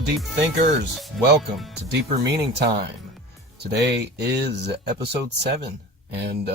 Hello, deep thinkers. Welcome to Deeper Meaning Time. Today is episode 7, and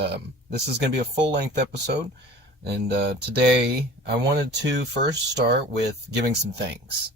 this is going to be a full-length episode. And today, I wanted to first start with giving some thanks.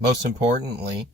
Most importantly,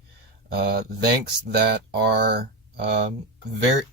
thanks that are they're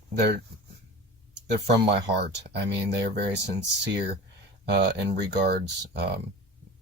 from my heart. I mean, they are very sincere in regards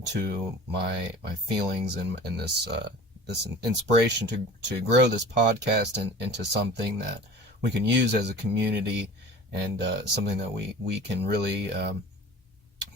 to my feelings and this inspiration to grow this podcast into something that we can use as a community, and something that we can really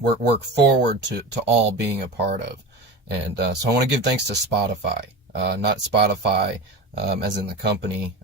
work forward to all being a part of. And so I want to give thanks to Spotify, not Spotify as in the company,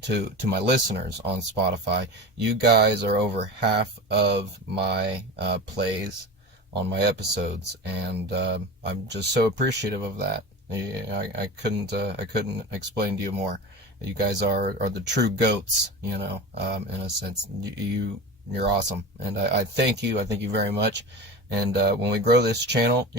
to my listeners on Spotify. You guys are over half of my plays on my episodes, and I'm just so appreciative of that. I couldn't explain to you more. You guys are the true goats, in a sense. You're awesome, and I thank you. I thank you very much. And when we grow this channel,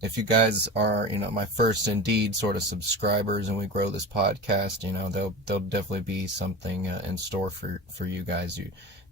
if you guys are, my first indeed sort of subscribers, and we grow this podcast, there'll definitely be something in store for you guys.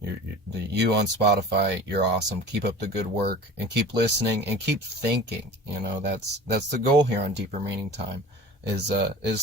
You on Spotify, you're awesome. Keep up the good work, and keep listening, and keep thinking. That's the goal here on Deeper Meaning Time, is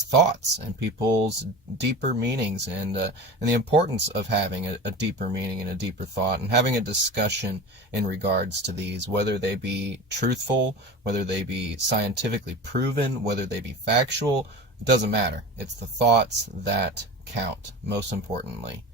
thoughts and people's deeper meanings, and the importance of having a deeper meaning and a deeper thought, and having a discussion in regards to these, whether they be truthful, whether they be scientifically proven, whether they be factual. It doesn't matter. It's the thoughts that count, most importantly.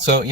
So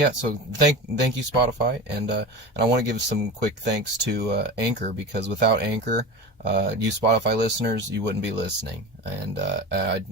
thank you, Spotify, and I want to give some quick thanks to Anchor, because without Anchor, you Spotify listeners, you wouldn't be listening. And I'd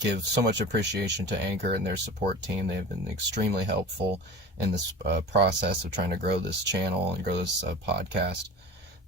give so much appreciation to Anchor and their support team. They've been extremely helpful in this process of trying to grow this channel and grow this podcast.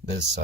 This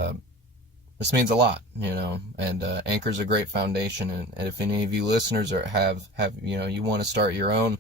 means a lot, and Anchor's a great foundation. And if any of you listeners have you want to start your own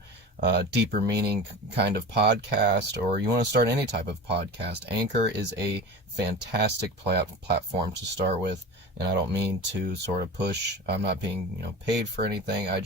deeper meaning kind of podcast, or you want to start any type of podcast, Anchor is a fantastic platform to start with. And I don't mean to sort of push. I'm not being paid for anything. I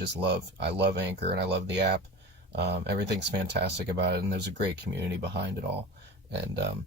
love Anchor, and I love the app. Everything's fantastic about it, and there's a great community behind it all. And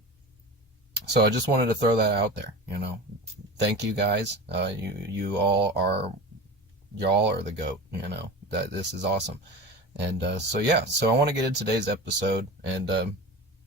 so I just wanted to throw that out there. Thank you guys. Y'all are the GOAT. That this is awesome. And so I want to get into today's episode, and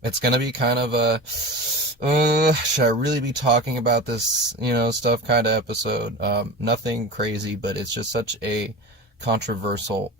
it's going to be kind of a should I really be talking about this stuff kind of episode. Nothing crazy, but it's just such a controversial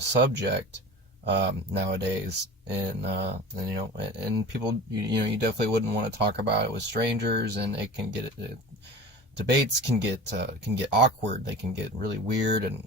subject nowadays, and people you definitely wouldn't want to talk about it with strangers, and it can get debates can get awkward. They can get really weird, and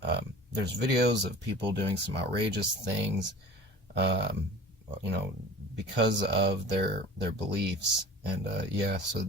there's videos of people doing some outrageous things, because of their beliefs. And so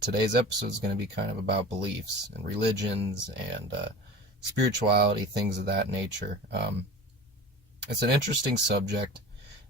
today's episode is going to be kind of about beliefs and religions and spirituality, things of that nature. It's an interesting subject,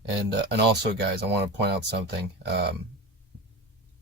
and also, guys, I want to point out something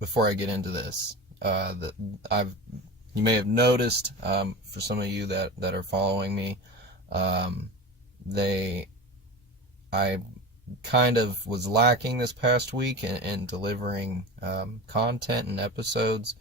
before I get into this. You may have noticed, for some of you that are following me, I kind of was lacking this past week in delivering content and episodes.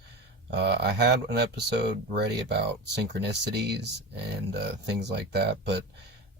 I had an episode ready about synchronicities and things like that, but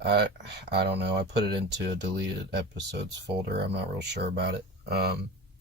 I don't know. I put it into a deleted episodes folder. I'm not real sure about it.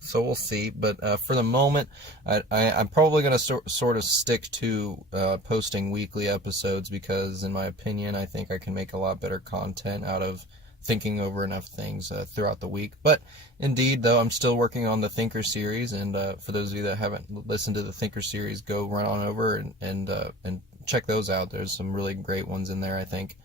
So we'll see. But for the moment, I'm probably going to sort of stick to posting weekly episodes, because, in my opinion, I think I can make a lot better content out of thinking over enough things throughout the week. But indeed, though, I'm still working on the Thinker series, and for those of you that haven't listened to the Thinker series, go run on over and check those out. There's some really great ones in there, I think.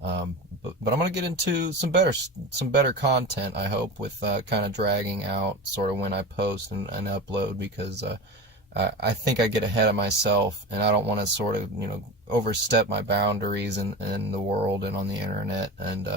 But I'm going to get into some better content, I hope, with kind of dragging out sort of when I post and upload, because I think I get ahead of myself, and I don't want to sort of overstep my boundaries in the world and on the internet. And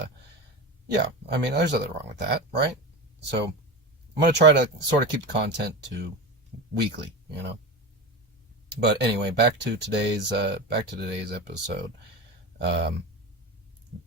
I mean, there's nothing wrong with that, right? So I'm going to try to sort of keep the content to weekly, But anyway, back to today's episode.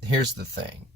Here's the thing.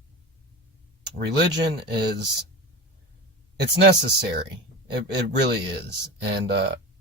Religion it's necessary. It really is. And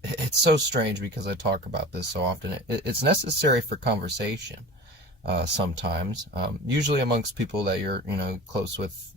it's so strange because I talk about this so often. It's necessary for conversation sometimes, usually amongst people that you're, close with,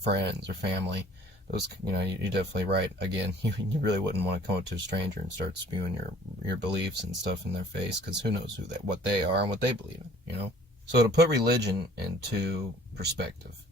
friends or family. Those, you're definitely right. Again, you really wouldn't want to come up to a stranger and start spewing your beliefs and stuff in their face, because who knows what they are and what they believe in, So to put religion into perspective,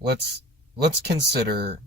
let's consider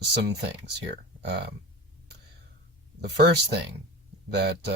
some things here. The first thing that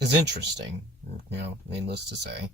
is interesting, needless to say,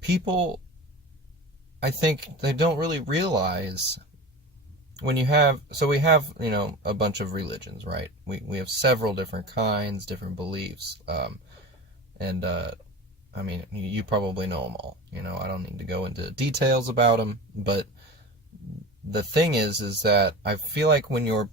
people, I think they don't really realize when we have, a bunch of religions, right? We have several different kinds, different beliefs, and you probably know them all. I don't need to go into details about them, but the thing is that I feel like when you're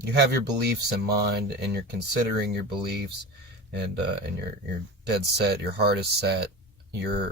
you have your beliefs in mind and you're considering your beliefs, and you're dead set, your heart is set,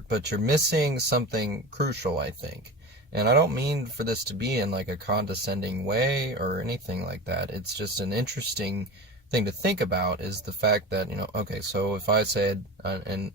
but you're missing something crucial, I think. And I don't mean for this to be in like a condescending way or anything like that. It's just an interesting thing to think about, is the fact that, okay, so if I said, I'm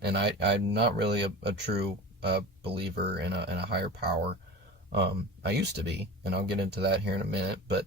not really a true believer in a higher power. I used to be, and I'll get into that here in a minute, but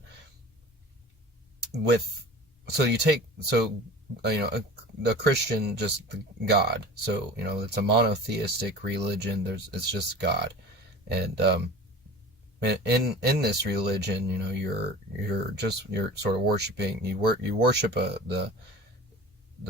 the Christian, just God. So, it's a monotheistic religion. It's just God. And in this religion, you're sort of worshiping, you worship the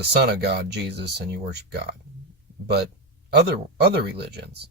Son of God, Jesus, and you worship God. But other religions,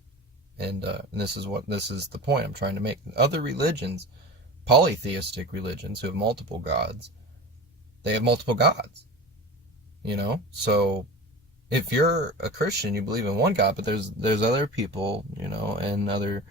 and this is the point I'm trying to make. Other religions, polytheistic religions who have multiple gods, they have multiple gods. So if you're a Christian, you believe in one God, but there's other people, in other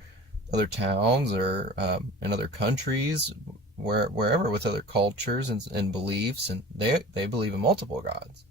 towns or in other countries, wherever, with other cultures and beliefs, and they believe in multiple gods.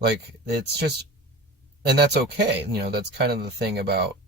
Like, it's just, and that's okay. That's kind of the thing about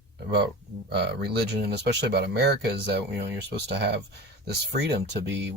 religion, and especially about America, is that you're supposed to have this freedom to be,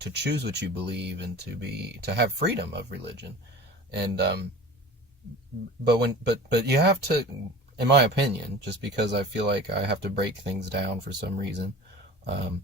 to choose what you believe, and to have freedom of religion. And but you have to, in my opinion, just because I feel like I have to break things down for some reason, to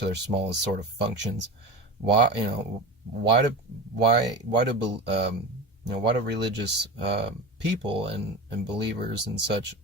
their smallest sort of functions. Why do religious people and believers and such,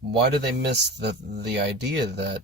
why do they miss the idea that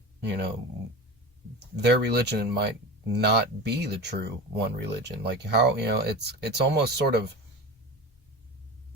their religion might not be the true one religion? Like, how it's almost sort of,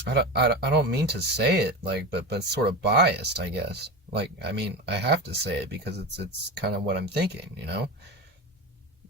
I don't mean to say it, like, but it's sort of biased, I guess. Like, I mean, I have to say it because it's kind of what I'm thinking.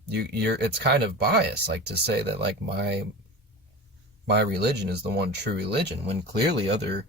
It's kind of biased, like, to say that, like, my religion is the one true religion, when clearly other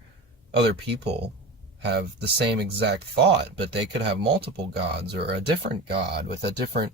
people have the same exact thought, but they could have multiple gods, or a different God with a different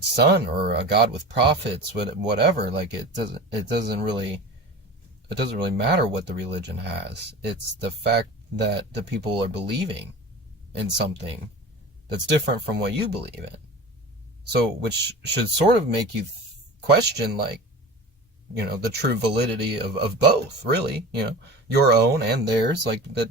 son, or a God with prophets, whatever. Like, it doesn't really matter what the religion has. It's the fact that the people are believing in something that's different from what you believe in. So, which should sort of make you question, like, the true validity of both, really, your own and theirs. Like, that,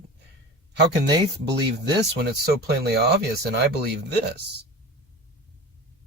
how can they believe this when it's so plainly obvious, and I believe this?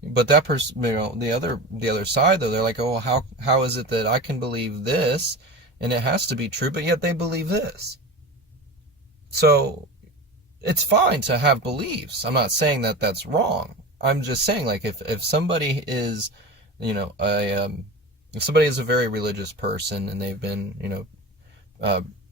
But that person, the other side, though, they're like, oh, how is it that I can believe this, and it has to be true, but yet they believe this? So it's fine to have beliefs. I'm not saying that that's wrong. I'm just saying, like, if somebody is, if somebody is a very religious person, and they've been,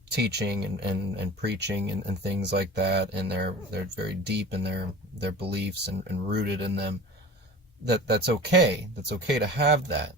teaching and preaching and things like that, and they're very deep in their beliefs and rooted in them, that's okay. That's okay to have that.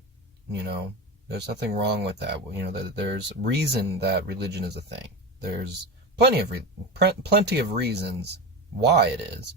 There's nothing wrong with that. That there's reason that religion is a thing. There's plenty of reasons why it is.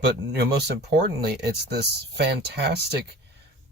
But most importantly, it's this fantastic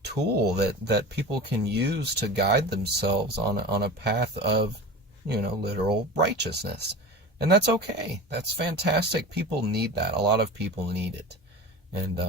tool that people can use to guide themselves on a path of, literal righteousness. And that's okay. That's fantastic. People need that. A lot of people need it. And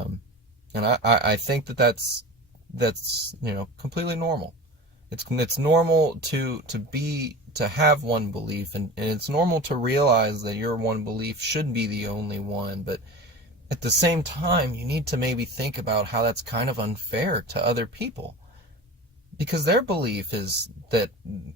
I think that's completely normal. It's normal to have one belief, and it's normal to realize that your one belief should be the only one, but at the same time, you need to maybe think about how that's kind of unfair to other people. Because their belief is that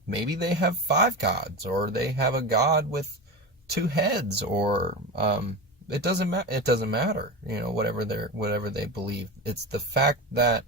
maybe they have 5 gods, or they have a god with 2 heads, or it doesn't matter, whatever they believe. It's the fact that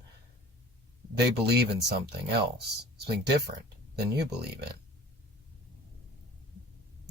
they believe in something else, something different than you believe in.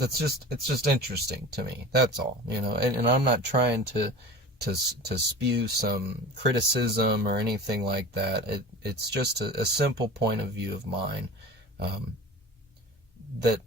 It's just interesting to me. That's all, and I'm not trying to spew some criticism or anything like that. It's just a simple point of view of mine, that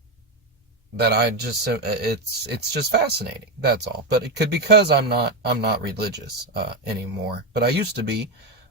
I just, it's just fascinating. That's all. But it could, because I'm not religious anymore, but I used to be,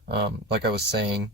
like I was saying,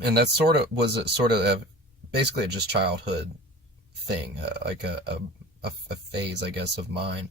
and that was basically just childhood thing, like a phase, I guess, of mine,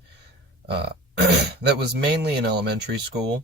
that was mainly in elementary school,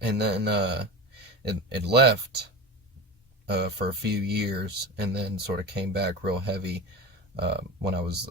and then it left for a few years, and then sort of came back real heavy when I was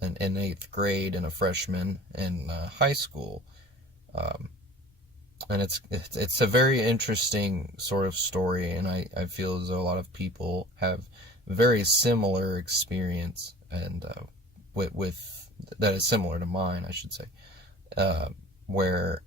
in 8th grade and a freshman in high school. And it's a very interesting sort of story, and I feel as though a lot of people have very similar experience, and with that is similar to mine, I should say, where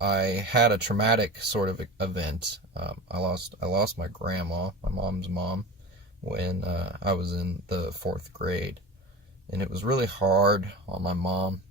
I had a traumatic sort of event. I lost my grandma, my mom's mom, when I was in the 4th grade, and it was really hard on my mom.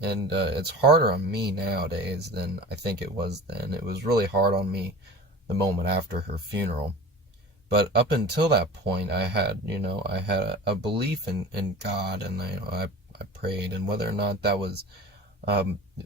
And it's harder on me nowadays than I think it was then. It was really hard on me the moment after her funeral. But up until that point, I had a belief in God, and I prayed, and whether or not that was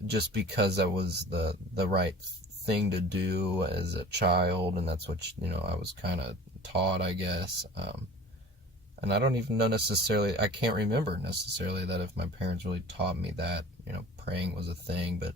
just because that was the right thing to do as a child, and that's what I was kind of taught, I guess. And I don't even know necessarily, I can't remember necessarily that if my parents really taught me that, praying was a thing, but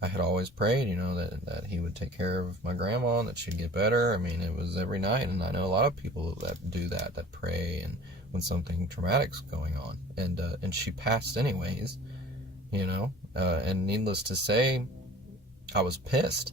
I had always prayed, that he would take care of my grandma and that she'd get better. I mean, it was every night, and I know a lot of people that do that pray, and when something traumatic's going on, and she passed anyways, and needless to say, I was pissed.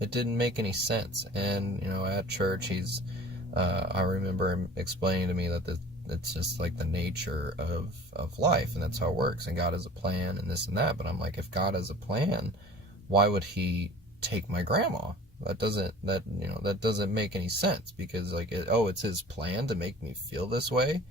It didn't make any sense. And, at church, I remember him explaining to me that it's just like the nature of life, and that's how it works, and God has a plan, and this and that. But I'm like, if God has a plan, why would he take my grandma? That doesn't make any sense, because it's his plan to make me feel this way,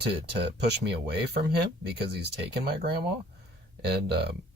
to push me away from him because he's taken my grandma. And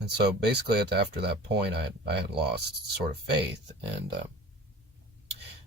so basically after that point, I had lost sort of faith, and it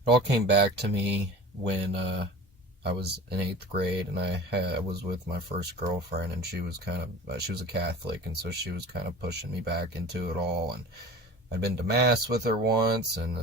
all came back to me when I was in 8th grade, and I was with my first girlfriend, and she was a Catholic, and so she was kind of pushing me back into it all. And I'd been to mass with her once, and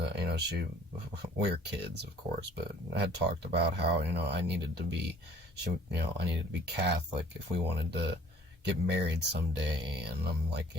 we were kids, of course, but I had talked about how I needed to be Catholic if we wanted to get married someday. And I'm like,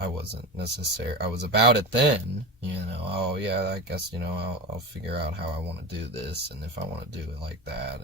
I wasn't necessarily, I was about it then, oh yeah, I guess, I'll figure out how I want to do this, and if I want to do it like that.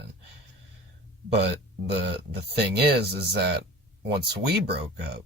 But the thing is that once we broke up,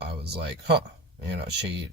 I was like, she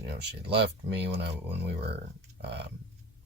left me when we were,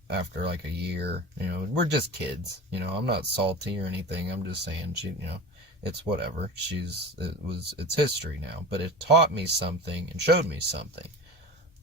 after like a year. We're just kids, I'm not salty or anything, I'm just saying it's whatever. It's history now, but it taught me something and showed me something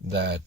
that,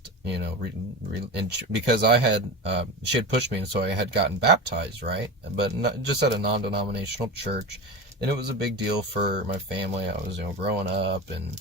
because I had, she had pushed me, and so I had gotten baptized, right? But not, just at a non-denominational church, and it was a big deal for my family. I was, growing up and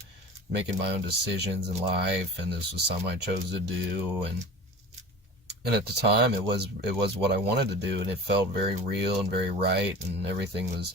making my own decisions in life, and this was something I chose to do, and at the time, it was what I wanted to do, and it felt very real and very right, and everything was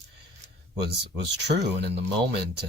true and in the moment,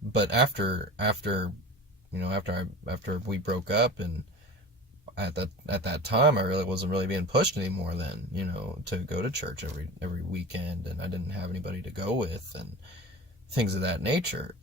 but after we broke up, and at that time, I really wasn't really being pushed anymore then, to go to church every weekend, and I didn't have anybody to go with and things of that nature.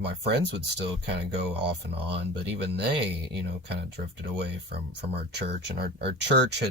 My friends would still kind of go off and on, but even they, kind of drifted away from our church. And our church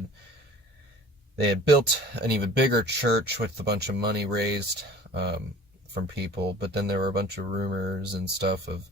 they had built an even bigger church with a bunch of money raised from people, but then there were a bunch of rumors and stuff of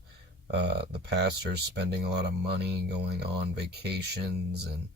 the pastors spending a lot of money going on vacations, and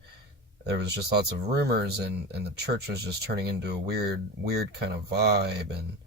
there was just lots of rumors, and the church was just turning into a weird kind of vibe, and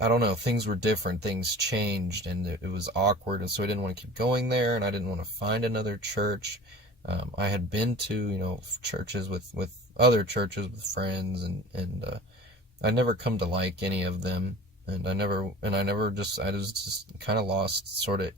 I don't know, things were different, things changed, and it was awkward, and so I didn't want to keep going there, and I didn't want to find another church. I had been to, churches with other churches with friends, and I never come to like any of them, and I was just kind of lost sort of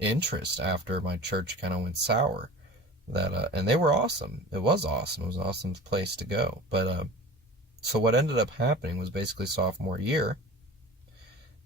interest after my church kind of went sour. And they were awesome. It was awesome. It was an awesome place to go. But so what ended up happening was basically sophomore year,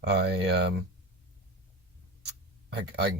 I had, I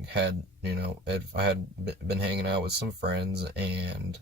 had been hanging out with some friends, and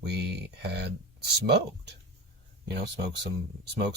we had smoked some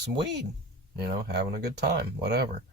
weed, having a good time, whatever.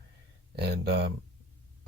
And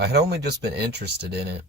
I had only just been interested in it,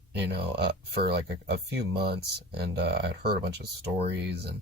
for like a few months, and I'd heard a bunch of stories, and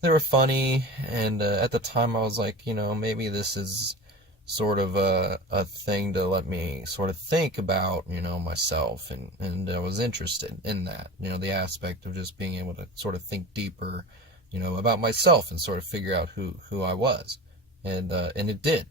they were funny, and at the time I was like, maybe this is sort of a thing to let me sort of think about, myself, and I was interested in that, the aspect of just being able to sort of think deeper, about myself and sort of figure out who I was, and it did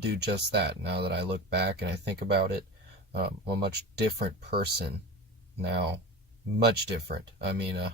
do just that. Now that I look back and I think about it, I'm a much different person now, much different. I mean, not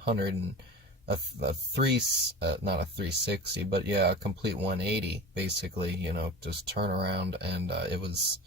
a 360, but yeah, a complete 180, basically, just turn around, and it was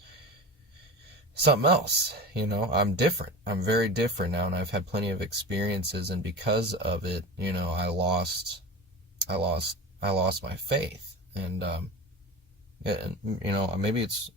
something else. I'm different. I'm very different now, and I've had plenty of experiences, and because of it, I lost my faith, and maybe it's,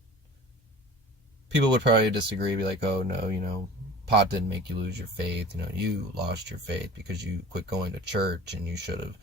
people would probably disagree, be like, oh no, pot didn't make you lose your faith. You lost your faith because you quit going to church, and you should have,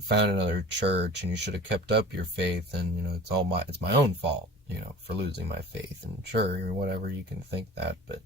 found another church, and you should have kept up your faith, and it's my own fault, for losing my faith. And sure, whatever, you can think that, but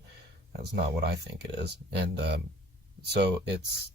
that's not what I think it is. And so it's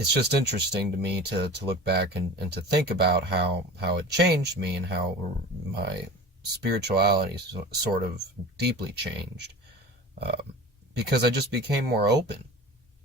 just interesting to me to look back and to think about how it changed me, and how my spirituality sort of deeply changed, because I just became more open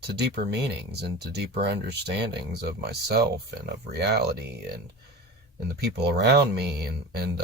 to deeper meanings and to deeper understandings of myself and of reality and the people around me, and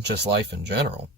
just life in general.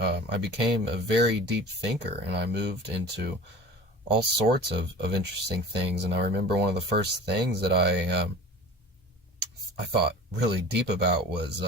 I became a very deep thinker, and I moved into all sorts of interesting things. And I remember one of the first things that I thought really deep about was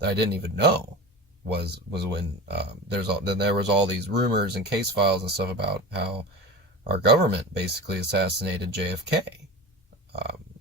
that I didn't even know was when there was all these rumors and case files and stuff about how our government basically assassinated JFK.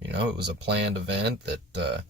It was a planned event that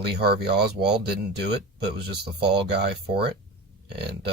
Lee Harvey Oswald didn't do it, but was just the fall guy for it. And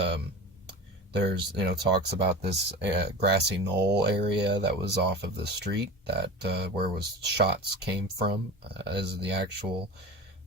there's talks about this grassy knoll area that was off of the street that where shots came from, as the actual.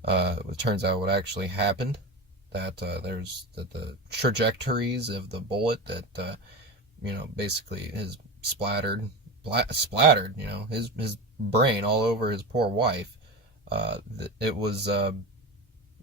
It turns out what actually happened, that there's the trajectories of the bullet that basically has splattered his brain all over his poor wife. It was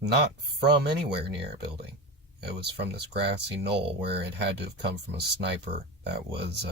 not from anywhere near a building. It was from this grassy knoll, where it had to have come from a sniper that was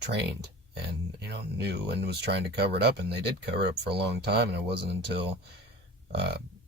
trained and knew and was trying to cover it up, and they did cover it up for a long time. And it wasn't until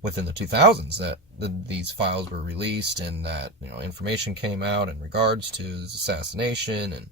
within the 2000s that these files were released, and that information came out in regards to his assassination. And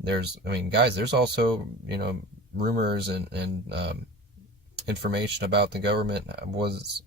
there's also rumors and information about the government was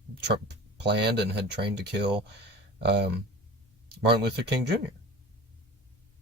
planned and had trained to kill Martin Luther King Jr.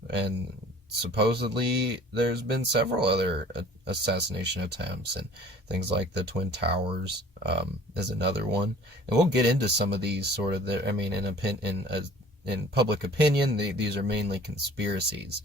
And supposedly there's been several other assassination attempts, and things like the Twin Towers is another one. And we'll get into some of these sort of, in public opinion, these are mainly conspiracies.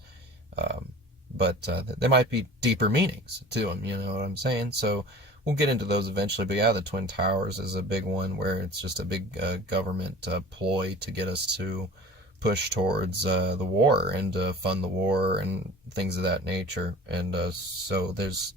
But there might be deeper meanings to them, you know what I'm saying? So we'll get into those eventually. But yeah, the Twin Towers is a big one, where it's just a big government ploy to get us to push towards the war and fund the war and things of that nature. And so there's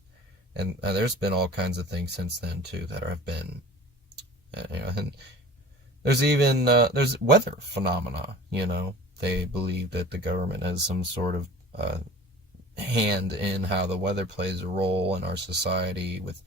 been all kinds of things since then too that have been, and there's even there's weather phenomena. You know, they believe that the government has some sort of hand in how the weather plays a role in our society with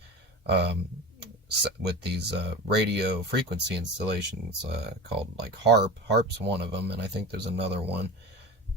these radio frequency installations called like HARP's one of them, and I think there's another one,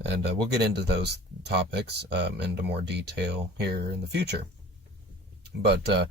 and we'll get into those topics into more detail here in the future. But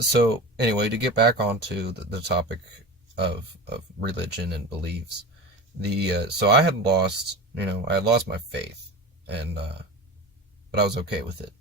so anyway, to get back onto the topic of religion and beliefs, so I had lost my faith, and but I was okay with it.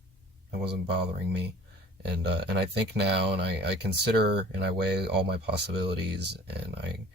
It wasn't bothering me. And I think now, and I consider and I weigh all my possibilities, and I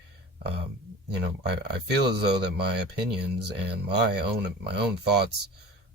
feel as though that my opinions and my own thoughts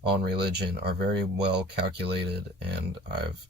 on religion are very well calculated, and I've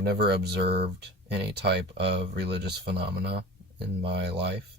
never observed any type of religious phenomena in my life.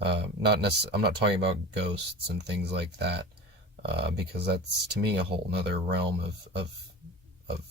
I'm not talking about ghosts and things like that, because that's to me a whole nother realm of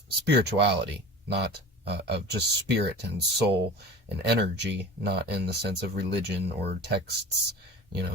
spirituality, not of just spirit and soul and energy, not in the sense of religion or texts,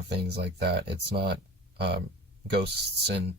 things like that. It's not ghosts and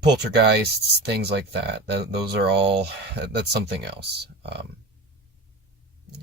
poltergeists, things like that. That's something else.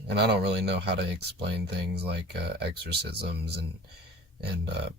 And I don't really know how to explain things like exorcisms and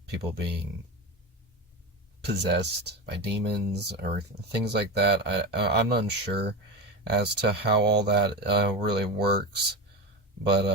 people being possessed by demons or things like that. I'm unsure as to how all that really works, but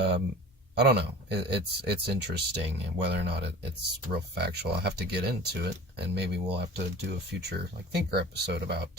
I don't know. It's interesting, and whether or not it's real factual, I'll have to get into it, and maybe we'll have to do a future thinker episode about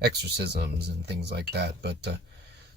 exorcisms and things like that. But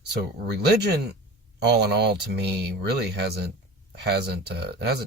so religion, all in all, to me, really hasn't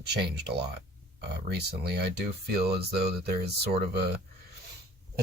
changed a lot. Recently, I do feel as though that there is sort of a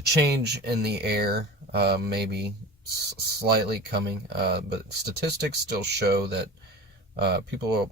change in the air, maybe slightly coming, but statistics still show that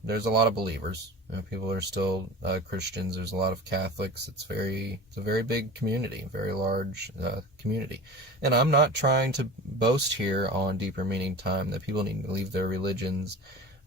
there's a lot of believers. People are still Christians. There's a lot of Catholics. It's a very big community, a very large community. And I'm not trying to boast here on Deeper Meaning Time that people need to leave their religions.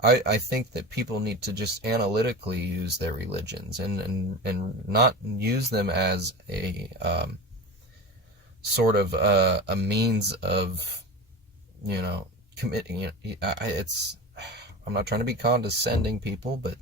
I think that people need to just analytically use their religions and not use them as a sort of a means of committing. I'm not trying to be condescending, people, but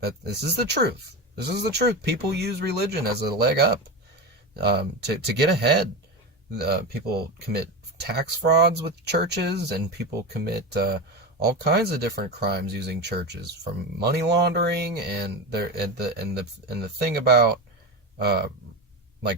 that this is the truth. This is the truth. People use religion as a leg up to get ahead. People commit tax frauds with churches, and people commit all kinds of different crimes using churches, from money laundering, and the thing about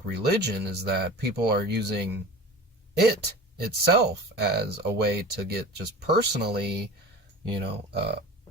religion is that people are using it itself as a way to get just personally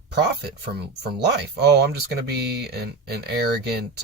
profit from life. Oh, I'm just going to be an arrogant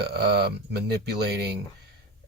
manipulating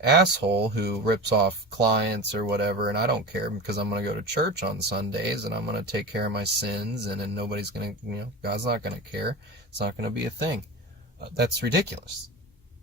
asshole who rips off clients or whatever, and I don't care, because I'm going to go to church on Sundays, and I'm going to take care of my sins, and then nobody's going to, God's not going to care. It's not going to be a thing. That's ridiculous.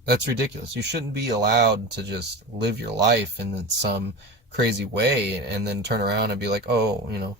That's ridiculous. You shouldn't be allowed to just live your life in some crazy way and then turn around and be like, oh,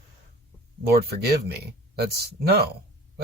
Lord, forgive me. That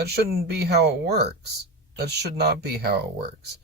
shouldn't be how it works. That should not be how it works.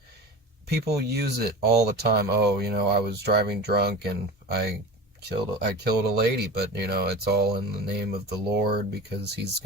People use it all the time. Oh, I was driving drunk and I killed a lady, but it's all in the name of the Lord, because He's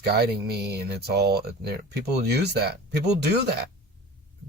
guiding me, and it's all. People use that. People do that.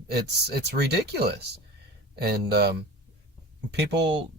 It's ridiculous, and people.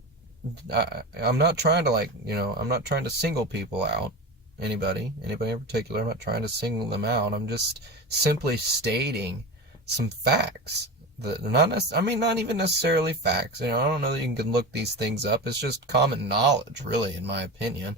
I'm not trying to I'm not trying to single people out. Anybody in particular. I'm not trying to single them out. I'm just simply stating some facts. Not even necessarily facts. I don't know that you can look these things up. It's just common knowledge, really, in my opinion.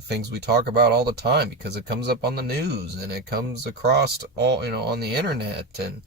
things we talk about all the time because it comes up on the news and it comes across all, on the internet, and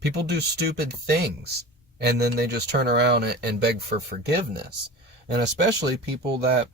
people do stupid things and then they just turn around and beg for forgiveness. And especially people that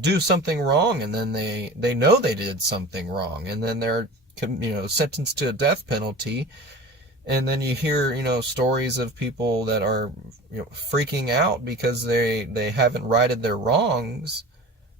do something wrong and then they know they did something wrong and then they're, sentenced to a death penalty. And then you hear, stories of people that are, freaking out because they haven't righted their wrongs,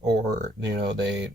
or, they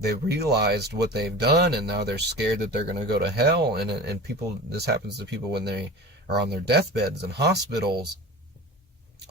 realized what they've done and now they're scared that they're going to go to hell. And this happens to people when they are on their deathbeds in hospitals.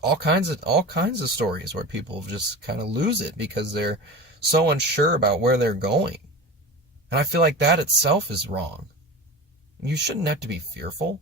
All kinds of stories where people just kind of lose it because they're so unsure about where they're going. And I feel like that itself is wrong. You shouldn't have to be fearful.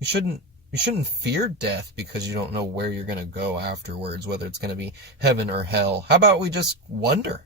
You shouldn't fear death because you don't know where you're going to go afterwards, whether it's going to be heaven or hell. How about we just wonder?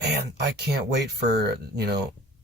Man, I can't wait for,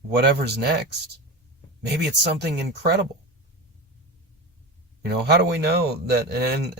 whatever's next. Maybe it's something incredible. How do we know that? And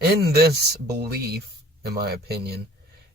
in this belief, in my opinion,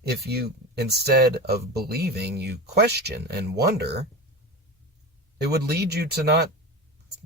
if you, instead of believing, you question and wonder, it would lead you to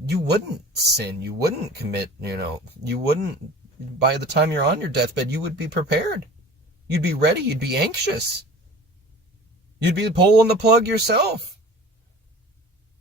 you wouldn't sin, you wouldn't commit, you wouldn't, by the time you're on your deathbed, you would be prepared. You'd be ready, you'd be anxious. You'd be pulling the plug yourself.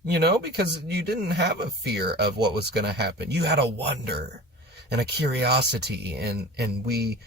Because you didn't have a fear of what was going to happen. You had a wonder and a curiosity, and we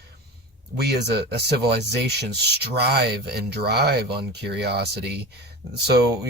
as a civilization strive and drive on curiosity. So,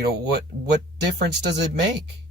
what difference does it make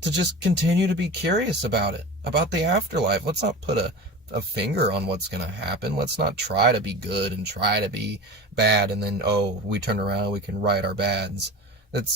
to just continue to be curious about it, about the afterlife? Let's not put a finger on what's going to happen. Let's not try to be good and try to be bad, and then, we turn around and we can right our bads. That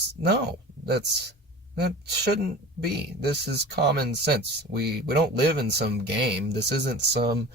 shouldn't be. This is common sense. We don't live in some game. This isn't some,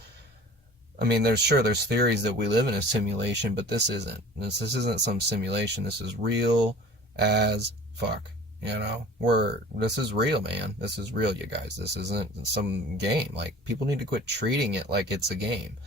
there's theories that we live in a simulation, but this isn't. This isn't some simulation. This is real as fuck. This is real, man. This is real, you guys. This isn't some game. Like, people need to quit treating it like it's a game.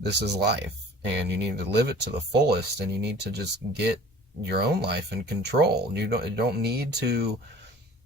This is life, and you need to live it to the fullest, and you need to just get your own life in control. You don't need to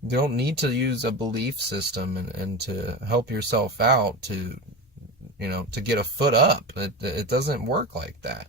use a belief system and to help yourself out to get a foot up. It doesn't work like that.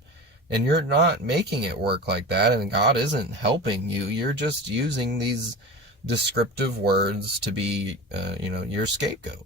And you're not making it work like that, and God isn't helping you. You're just using these descriptive words to be, your scapegoat.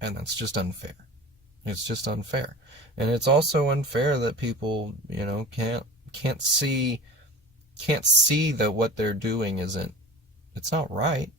And that's just unfair. It's just unfair. And it's also unfair that people, can't see that what they're doing it's not right.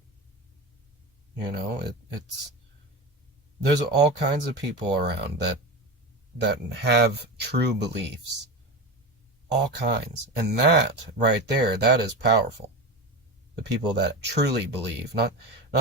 There's all kinds of people around that have true beliefs. All kinds. And that right there, that is powerful. The people that truly believe, not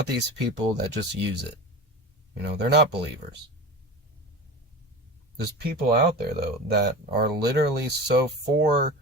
these people that just use it. They're not believers. There's people out there, though, that are literally so for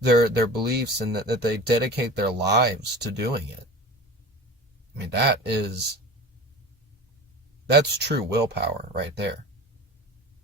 their beliefs, and that they dedicate their lives to doing it. That's true willpower right there.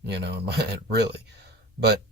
Really. But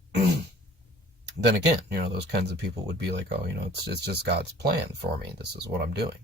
then again, those kinds of people would be like, it's just God's plan for me. This is what I'm doing.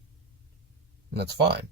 And that's fine.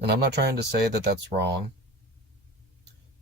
And I'm not trying to say that that's wrong.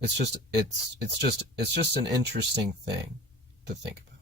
It's just an interesting thing to think about.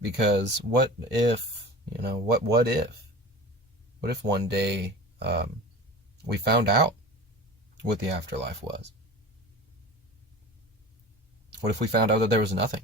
Because what if one day we found out what the afterlife was? What if we found out that there was nothing?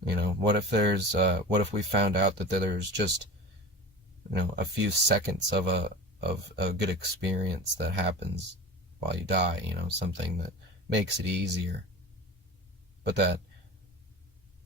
What if we found out that there's just, a few seconds of a good experience that happens while you die, something that makes it easier. But that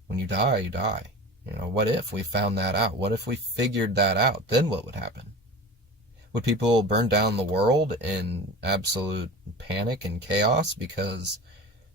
when you die, you die. What if we found that out? What if we figured that out? Then what would happen? Would people burn down the world in absolute panic and chaos because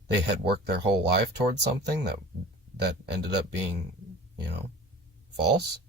they had worked their whole life towards something that ended up being, false?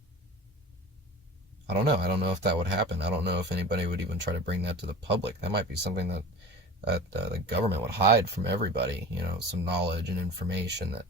I don't know. I don't know if that would happen. I don't know if anybody would even try to bring that to the public. That might be something that that the government would hide from everybody, some knowledge and information that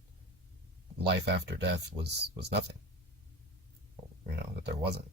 life after death was nothing, that there wasn't.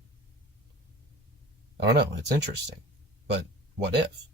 I don't know. It's interesting, but what if?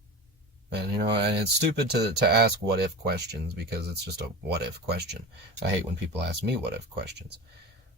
And and it's stupid to ask what if questions, because it's just a what if question. I hate when people ask me what if questions,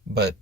but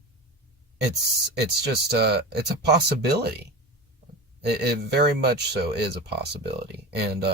it's just it's a possibility. It very much so is a possibility, and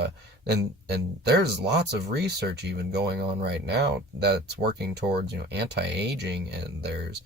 there's lots of research even going on right now that's working towards anti-aging, and there's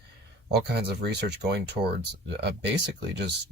all kinds of research going towards basically just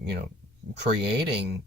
creating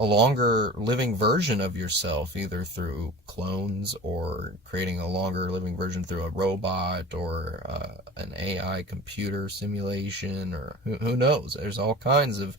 a longer living version of yourself, either through clones or creating a longer living version through a robot or an AI computer simulation, or who knows. There's all kinds of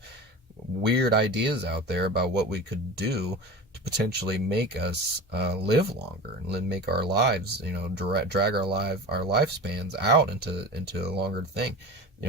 weird ideas out there about what we could do to potentially make us live longer and make our lives, drag our lifespans out into a longer thing.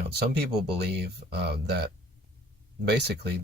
Some people believe that basically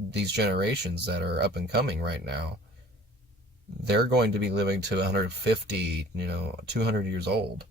these generations that are up and coming right now, they're going to be living to 150, 200 years old.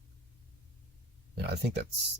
I think that's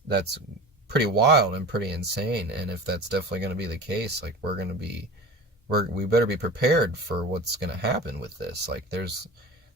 pretty wild and pretty insane. And if that's definitely going to be the case, like we better be prepared for what's going to happen with this. Like they're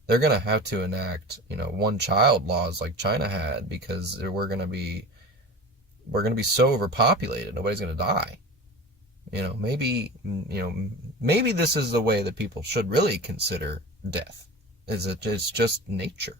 going to have to enact, one child laws like China had, because we're going to be so overpopulated, nobody's going to die. Maybe this is the way that people should really consider death. It's just nature.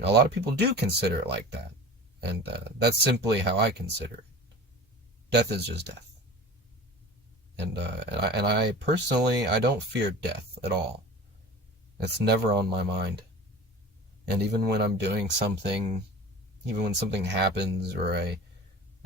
A lot of people do consider it like that. And that's simply how I consider it. Death is just death. And I personally, I don't fear death at all. It's never on my mind. And even when I'm doing something, even when something happens, or I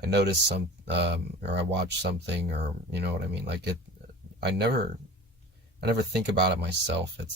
notice some, or I watch something, or you know what I mean, like I never think about it myself. It's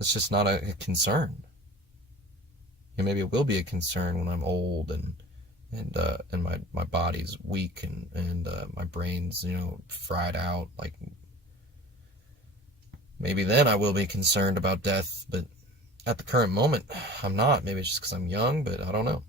just not a concern. Maybe it will be a concern when I'm old and my body's weak and my brain's fried out. Like maybe then I will be concerned about death, but at the current moment I'm not. Maybe it's just because I'm young, but I don't know.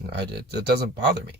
It doesn't bother me.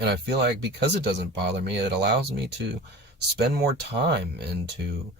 And I feel like because it doesn't bother me, it allows me to spend more time and to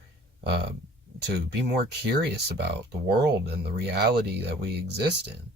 be more curious about the world and the reality that we exist in.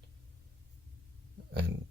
And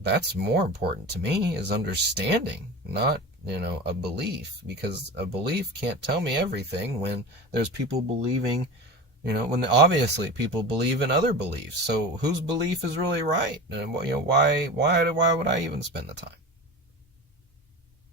that's more important to me, is understanding, not, a belief, because a belief can't tell me everything when there's people believing, when obviously people believe in other beliefs. So whose belief is really right? And why would I even spend the time?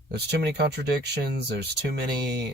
There's too many contradictions. There's too many,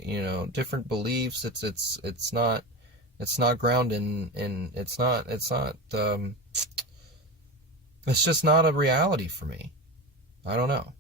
different beliefs. It's not grounded in it's just not a reality for me. I don't know.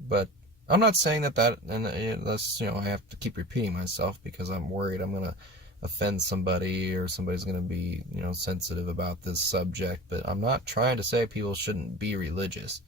But I'm not saying that, and that's, I have to keep repeating myself because I'm worried I'm going to offend somebody, or somebody's going to be, sensitive about this subject. But I'm not trying to say people shouldn't be religious.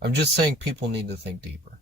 I'm just saying people need to think deeper.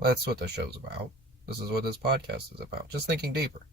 That's what the show's about. This is what this podcast is about. Just thinking deeper.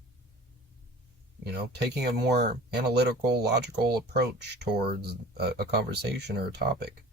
Taking a more analytical, logical approach towards a conversation or a topic.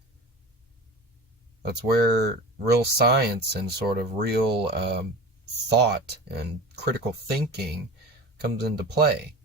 That's where real science and sort of real thought and critical thinking comes into play.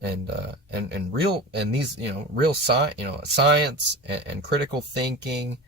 And these, real science and critical thinking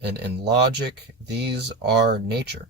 and logic, these are nature.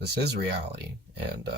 This is reality, and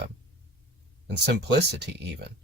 simplicity even.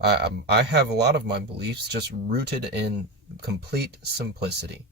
I have a lot of my beliefs just rooted in complete simplicity,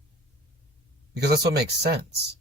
because that's what makes sense.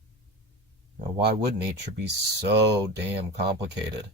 Why would nature be so damn complicated?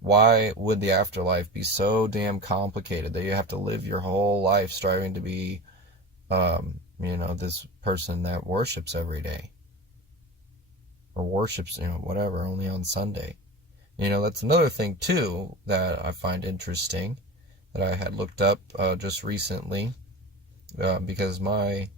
Why would the afterlife be so damn complicated that you have to live your whole life striving to be this person that worships every day, or worships, whatever, only on Sunday? That's another thing too that I find interesting, that I had looked up just recently, because my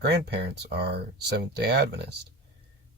grandparents are Seventh-day Adventist,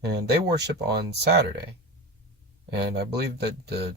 and they worship on Saturday. And I believe that the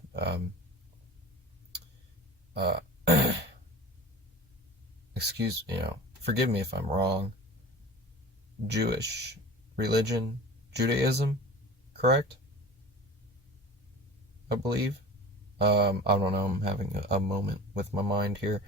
forgive me if I'm wrong, Jewish religion, Judaism, correct? I believe. I don't know, I'm having a moment with my mind here.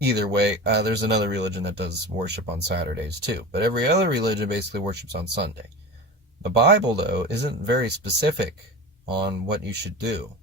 Either way, there's another religion that does worship on Saturdays too, but every other religion basically worships on Sunday. The Bible, though, isn't very specific on what you should do,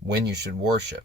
when you should worship.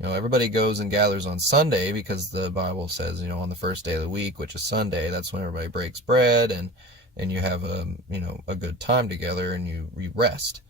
Everybody goes and gathers on Sunday because the Bible says, on the first day of the week, which is Sunday, that's when everybody breaks bread and you have a good time together and you rest.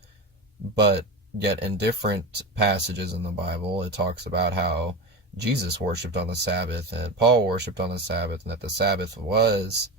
But yet in different passages in the Bible, it talks about how Jesus worshipped on the Sabbath and Paul worshipped on the Sabbath, and that the Sabbath was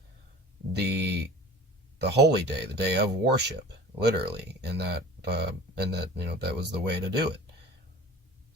the holy day, the day of worship, literally, and that that was the way to do it.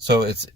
So it's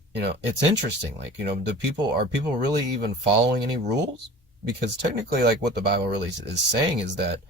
interesting. Are people really even following any rules? Because technically, what the Bible really is saying is that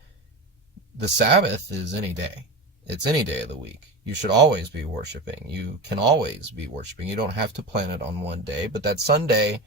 the Sabbath is any day. It's any day of the week. You should always be worshiping. You can always be worshiping. You don't have to plan it on one day, but that Sunday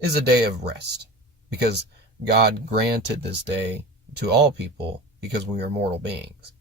is a day of rest because God granted this day to all people because we are mortal beings.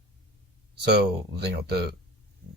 So,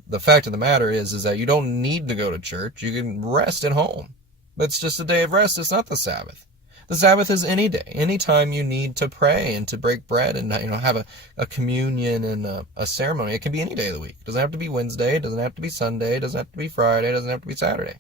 the fact of the matter is that you don't need to go to church. You can rest at home. It's just a day of rest. It's not the Sabbath. The Sabbath is any day, any time you need to pray and to break bread and have a communion and a ceremony. It can be any day of the week. It doesn't have to be Wednesday. It doesn't have to be Sunday. It doesn't have to be Friday. It doesn't have to be Saturday.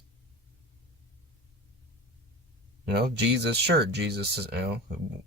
Jesus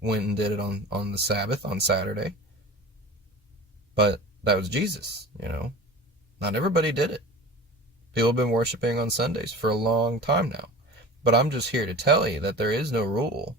went and did it on the Sabbath, on Saturday. But that was Jesus, Not everybody did it. People have been worshiping on Sundays for a long time now. But I'm just here to tell you that there is no rule.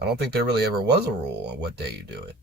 I don't think there really ever was a rule on what day you do it.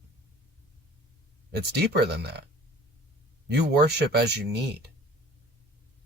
It's deeper than that. You worship as you need.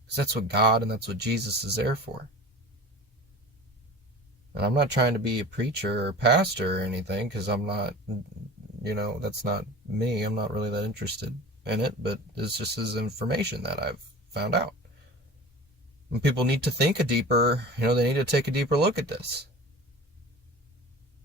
Because that's what God and that's what Jesus is there for. And I'm not trying to be a preacher or pastor or anything, because I'm not, that's not me. I'm not really that interested in it, but it's just as information that I've found out. And people need to think they need to take a deeper look at this.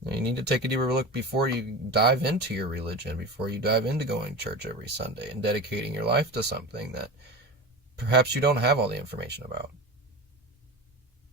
You need to take a deeper look before you dive into your religion, before you dive into going to church every Sunday and dedicating your life to something that perhaps you don't have all the information about.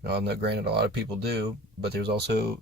Granted, a lot of people do, but there's also,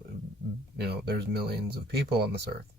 there's millions of people on this earth.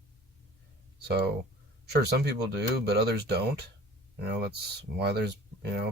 So, sure, some people do, but others don't. That's why there's,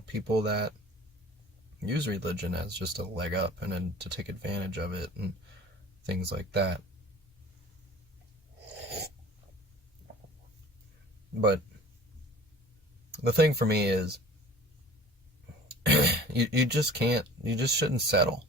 people that use religion as just a leg up and then to take advantage of it and things like that. But the thing for me is you just shouldn't settle.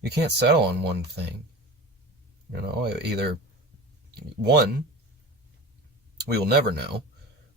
You can't settle on one thing. Either one, we will never know,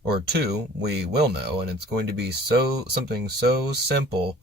or two, we will know, and it's going to be something so simple.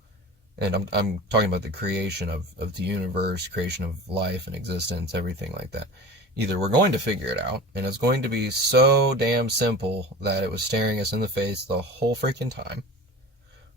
And I'm talking about the creation of the universe, creation of life and existence, everything like that. Either we're going to figure it out, and it's going to be so damn simple that it was staring us in the face the whole freaking time,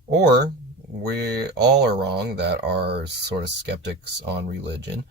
or we all are wrong that are sort of skeptics on religion.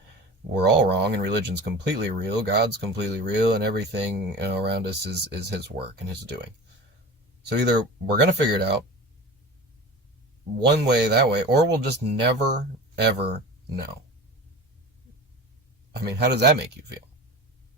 We're all wrong, and religion's completely real, God's completely real, and everything around us is His work and His doing. So either we're going to figure it out one way, that way, or we'll just never, ever know. I mean, how does that make you feel?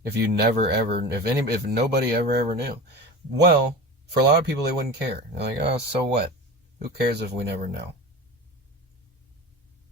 If you never, ever, if nobody ever knew? Well, for a lot of people, they wouldn't care. They're like, oh, so what? Who cares if we never know?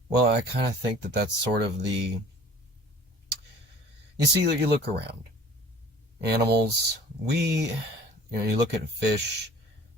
Well, I kind of think that that's sort of you see, you look around. Animals, you look at fish.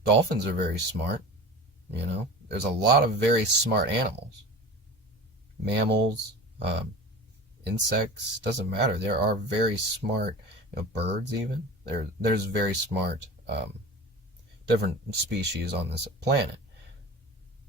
Dolphins are very smart, There's a lot of very smart animals. Mammals, insects, doesn't matter. There are very smart, birds even. There's very smart, different species on this planet.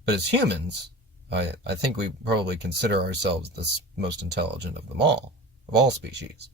But as humans, I think we probably consider ourselves the most intelligent of them all, of all species.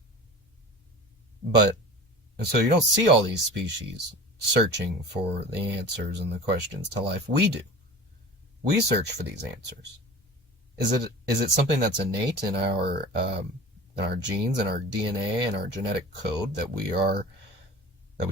But And so you don't see all these species searching for the answers and the questions to life. We do. We search for these answers. Is it something that's innate in our genes and our DNA and our genetic code that we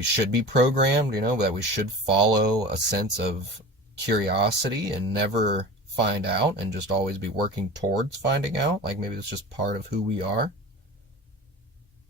should be programmed, that we should follow a sense of curiosity and never find out and just always be working towards finding out? Like maybe it's just part of who we are.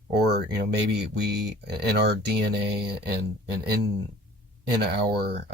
Or, maybe we, in our DNA and in our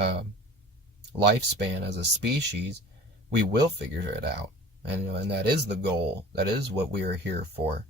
lifespan as a species, we will figure it out. And that is the goal. That is what we are here for.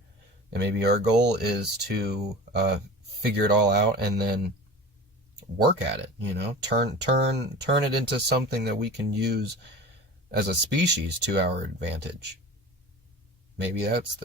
And maybe our goal is to figure it all out and then work at it, turn it into something that we can use as a species to our advantage. Maybe that's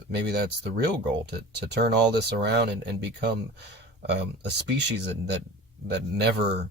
the real goal, to turn all this around and become a species that never,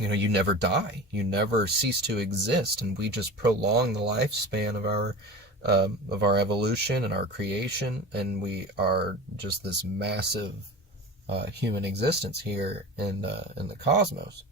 you never die, you never cease to exist, and we just prolong the lifespan of our evolution and our creation, and we are just this massive human existence here in the cosmos.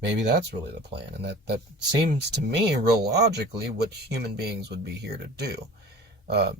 Maybe that's really the plan, and that seems to me real logically what human beings would be here to do.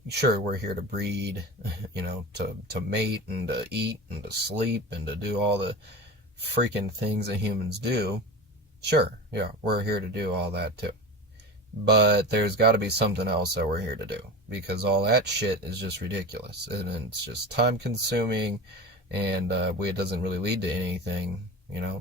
Sure, we're here to breed, to mate and to eat and to sleep and to do all the freaking things that humans do. Sure, yeah, we're here to do all that too. But there's got to be something else that we're here to do, because all that shit is just ridiculous, and it's just time consuming, and it doesn't really lead to anything,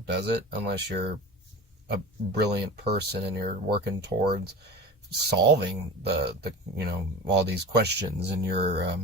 does it? Unless you're a brilliant person and you're working towards solving the all these questions, and you're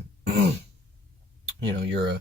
you're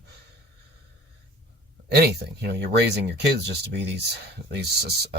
anything, you're raising your kids just to be these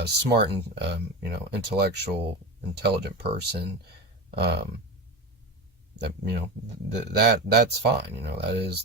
smart and intellectual, intelligent person, that's fine,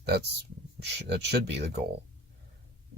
that should be the goal.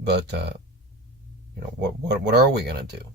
But what are we gonna do?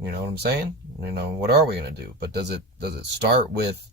You know what I'm saying? What are we gonna do? But does it start with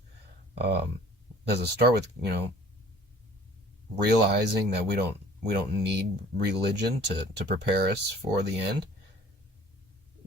realizing that we don't need religion to prepare us for the end?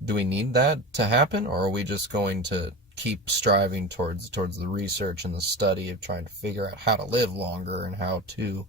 Do we need that to happen, or are we just going to keep striving towards the research and the study of trying to figure out how to live longer and how to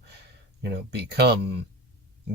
become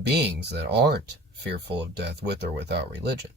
beings that aren't fearful of death with or without religion?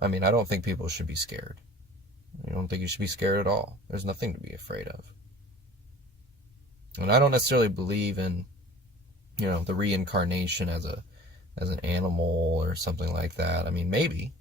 I mean, I don't think people should be scared. I don't think you should be scared at all. There's nothing to be afraid of. And I don't necessarily believe in, the reincarnation as an animal or something like that. I mean, maybe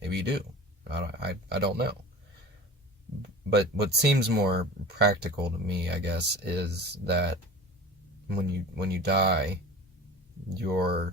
you do. I don't know. But what seems more practical to me, I guess, is that when you die, the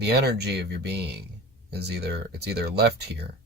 energy of your being is either left here,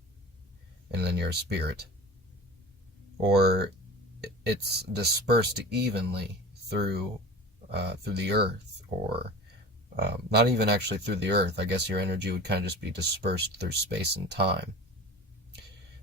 and then you're a spirit, or it's dispersed evenly through the earth, or not even actually through the earth. I guess your energy would kind of just be dispersed through space and time.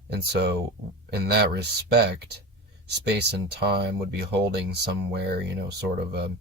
And so, in that respect, space and time would be holding somewhere, sort of an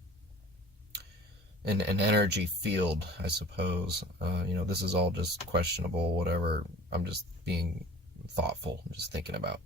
energy field, I suppose. This is all just questionable, whatever. I'm just being thoughtful. I'm just thinking about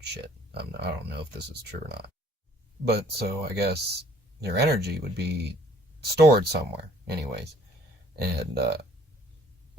shit. I don't know if this is true or not. But so I guess your energy would be stored somewhere, anyways. And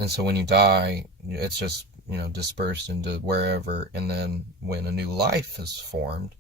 so when you die, it's just dispersed into wherever. And then when a new life is formed,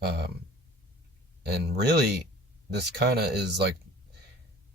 and really, this kind of is like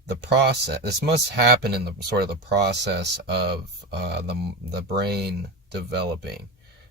the process. This must happen in the sort of the process of the brain developing,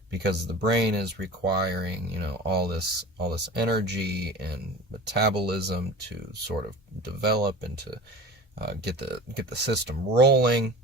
because the brain is requiring all this energy and metabolism to sort of develop and to get the system rolling.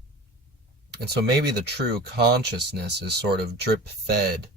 And so maybe the true consciousness is sort of drip fed,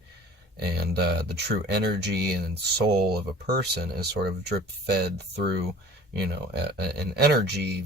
and the true energy and soul of a person is sort of drip fed through an energy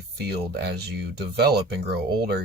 field. As you develop and grow older,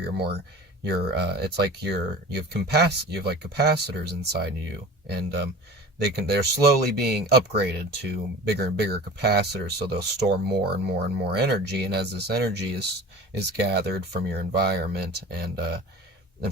it's like you have capacitors inside you, and they're slowly being upgraded to bigger and bigger capacitors, so they'll store more and more and more energy. And as this energy is gathered from your environment and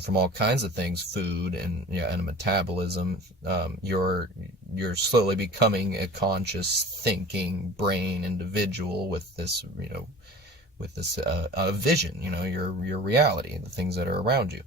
from all kinds of things, food and and metabolism, you're slowly becoming a conscious thinking brain individual with this vision, your reality, the things that are around you.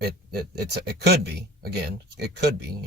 It could be, again, it could be,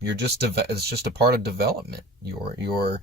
it's just a part of development. Your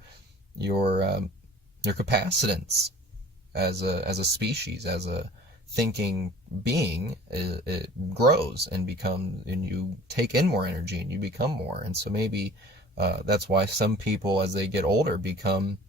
capacitance as a species, as a thinking being, it grows and you take in more energy and you become more. And so maybe that's why some people, as they get older, become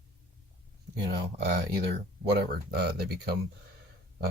either whatever, they become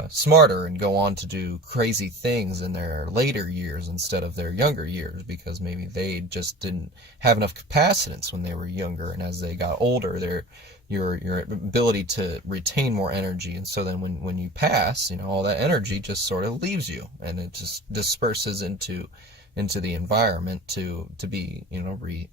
smarter and go on to do crazy things in their later years instead of their younger years, because maybe they just didn't have enough capacitance when they were younger, and as they got older, your ability to retain more energy, and so then when you pass, all that energy just sort of leaves you, and it just disperses into the environment to be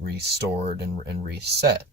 restored and reset.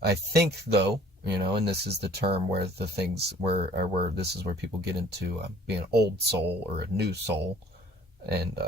I think, though, and this is the term where this is where people get into being an old soul or a new soul. And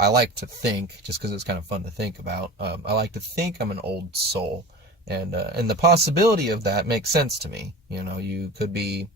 I like to think, just because it's kind of fun to think about, I like to think I'm an old soul. And the possibility of that makes sense to me. You could be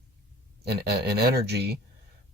an energy,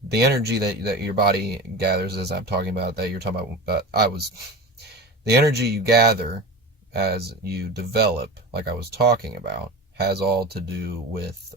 the energy that your body gathers, as I'm talking about, that you're talking about, the energy you gather as you develop, like I was talking about, has all to do with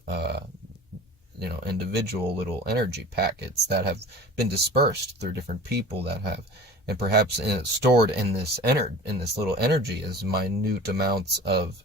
individual little energy packets that have been dispersed through different people that have, and perhaps stored in this little energy as minute amounts of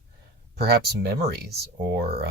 perhaps memories or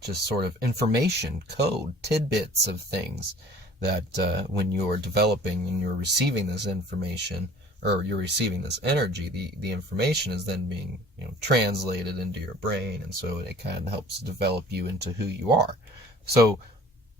just sort of information, code, tidbits of things that when you're developing and you're receiving this information, or you're receiving this energy, the information is then being translated into your brain, and so it kind of helps develop you into who you are. So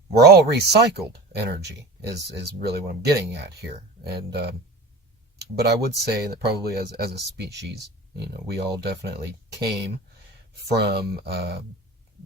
we're all recycled energy is really what I'm getting at here. And but I would say that probably as a species, we all definitely came from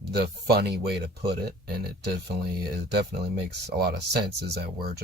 the funny way to put it, and it definitely makes a lot of sense, is that we're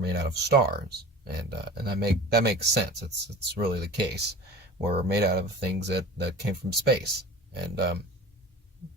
made out of stars. And that makes sense. It's really the case. We're made out of things that came from space, and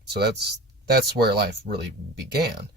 so that's where life really began.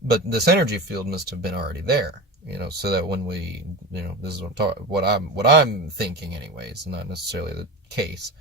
But this energy field must have been already there, so that when we, this is what I'm thinking, anyways. Not necessarily the case,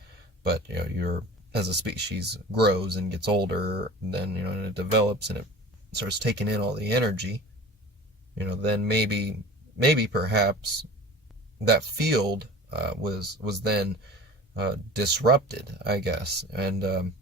but as a species grows and gets older, then and it develops and it starts taking in all the energy, then maybe perhaps that field was then disrupted, I guess, and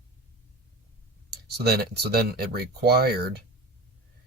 so then it required,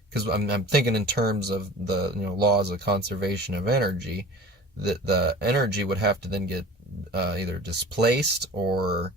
because I'm thinking in terms of the laws of conservation of energy, that the energy would have to then get either displaced or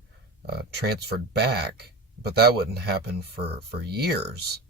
transferred back, but that wouldn't happen for years.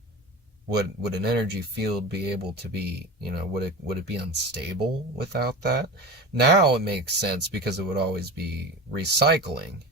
Would an energy field be able to be, would it be unstable without that? Now it makes sense, because it would always be recycling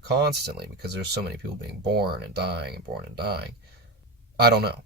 constantly, because there's so many people being born and dying and born and dying. I don't know.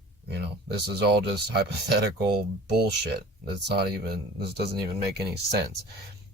This is all just hypothetical bullshit. This doesn't even make any sense.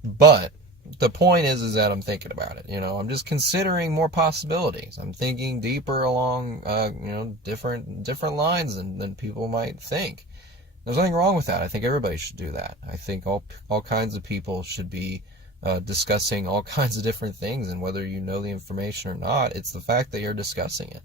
But the point is that I'm thinking about it. I'm just considering more possibilities. I'm thinking deeper along, different lines than people might think. There's nothing wrong with that. I think everybody should do that. I think all kinds of people should be discussing all kinds of different things, and whether you know the information or not, it's the fact that you're discussing it.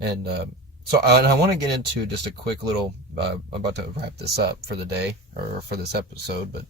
And and I want to get into just a quick little. I'm about to wrap this up for the day, or for this episode, but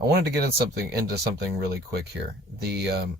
I wanted to get into something really quick here. The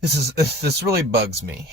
this really bugs me.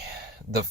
The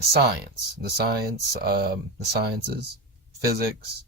sciences, physics,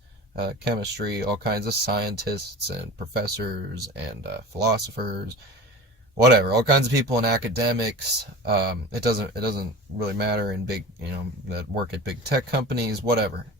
chemistry, all kinds of scientists and professors and philosophers, whatever, all kinds of people in academics. It doesn't really matter in big, that work at big tech companies, whatever.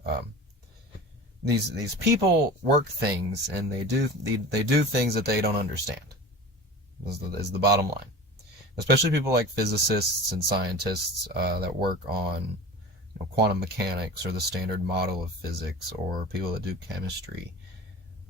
these people work things, and they do things that they don't understand. Is the bottom line. Especially people like physicists and scientists that work on quantum mechanics or the standard model of physics, or people that do chemistry.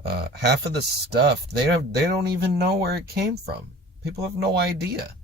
Half of the stuff they don't even know where it came from. People have no idea.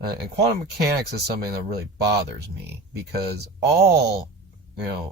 And quantum mechanics is something that really bothers me, because all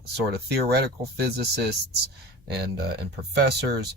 sort of theoretical physicists and professors,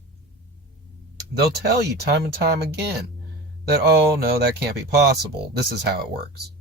they'll tell you time and time again that, oh no, that can't be possible. This is how it works.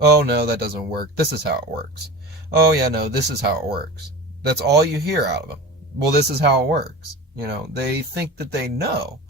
Oh no, that doesn't work. This is how it works. Oh yeah, no, this is how it works. That's all you hear out of them. Well, this is how it works. They think that they know.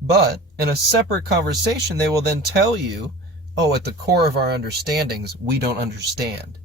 But in a separate conversation, they will then tell you, oh, at the core of our understandings, we don't understand.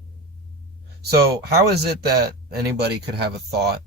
So how is it that anybody could have a thought?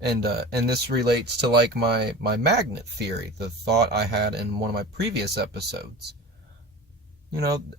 And this relates to like my magnet theory, the thought I had in one of my previous episodes.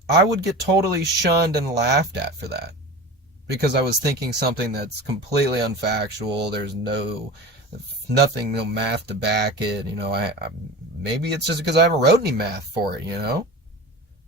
I would get totally shunned and laughed at for that, because I was thinking something that's completely unfactual. There's nothing, no math to back it. Maybe it's just because I haven't wrote any math for it.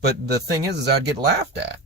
But the thing is I'd get laughed at,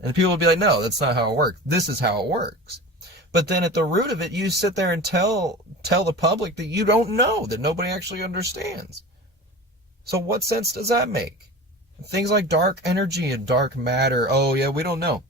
and people would be like, "No, that's not how it works. This is how it works." But then at the root of it, you sit there and tell the public that you don't know, that nobody actually understands. So what sense does that make? Things like dark energy and dark matter. Oh yeah, we don't know.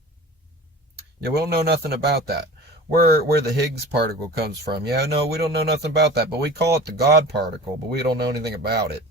Yeah, we don't know nothing about that. Where the Higgs particle comes from. Yeah, no, we don't know nothing about that, but we call it the God particle, but we don't know anything about it.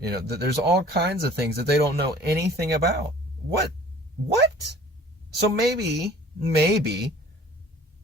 There's all kinds of things that they don't know anything about. What? So maybe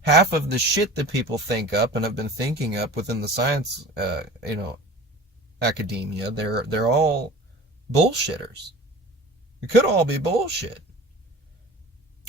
half of the shit that people think up and have been thinking up within the science, academia, they're all bullshitters. It could all be bullshit.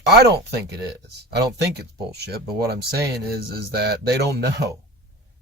I don't think it is. I don't think it's bullshit, but what I'm saying is that they don't know.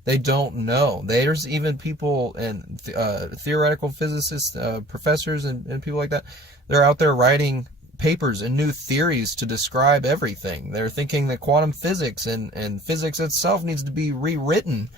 They don't know. There's even people and theoretical physicists, professors and people like that, they're out there writing papers and new theories to describe everything. They're thinking that quantum physics and physics itself needs to be rewritten.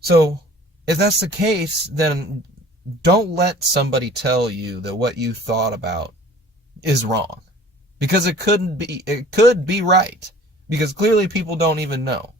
So if that's the case, then don't let somebody tell you that what you thought about is wrong. Because it could be right. Because clearly people don't even know.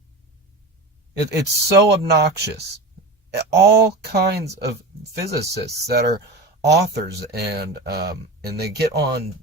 It's so obnoxious. All kinds of physicists that are authors and they get on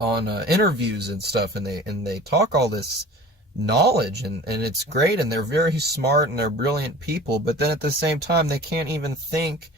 interviews and stuff, and they talk all this knowledge, and it's great, and they're very smart and they're brilliant people, but then at the same time they can't even think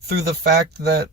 through the fact that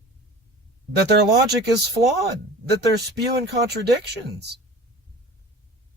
their logic is flawed, that they're spewing contradictions.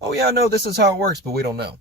Oh yeah, no, this is how it works, but we don't know.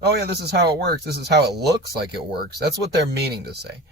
Oh yeah, this is how it works. This is how it looks like it works. That's what they're meaning to say.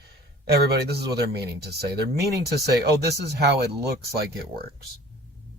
Everybody, this is what they're meaning to say. They're meaning to say, oh, this is how it looks like it works.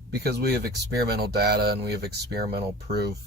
Because we have experimental data and we have experimental proof.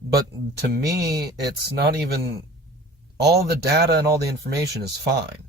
But to me, it's not even, all the data and all the information is fine.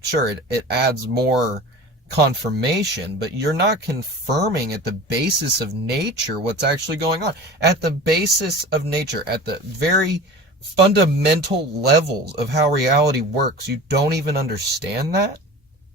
Sure, it adds more confirmation, but you're not confirming at the basis of nature what's actually going on. At the basis of nature, at the very fundamental levels of how reality works, you don't even understand that?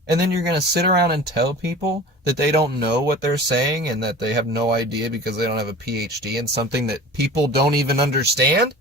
And then you're going to sit around and tell people that they don't know what they're saying and that they have no idea because they don't have a PhD in something that people don't even understand?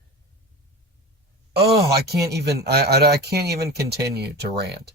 Oh, I can't even continue to rant.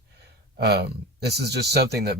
This is just something that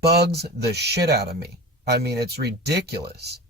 bugs the shit out of me. I mean, it's ridiculous.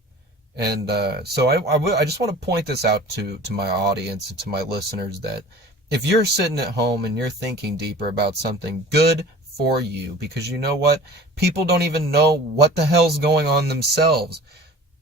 And so I just want to point this out to my audience and to my listeners, that if you're sitting at home and you're thinking deeper about something, good for you, because you know what? People don't even know what the hell's going on themselves.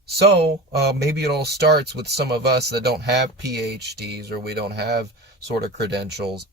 So maybe it all starts with some of us that don't have PhDs, or we don't have sort of credentials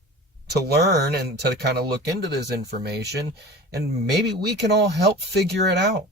to learn and to kind of look into this information, and maybe we can all help figure it out.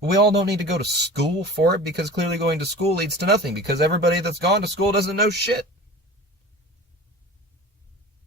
We all don't need to go to school for it, because clearly going to school leads to nothing, because everybody that's gone to school doesn't know shit.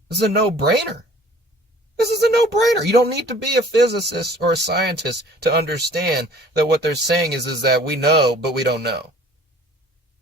This is a no-brainer. This is a no-brainer. You don't need to be a physicist or a scientist to understand that what they're saying is that we know, but we don't know.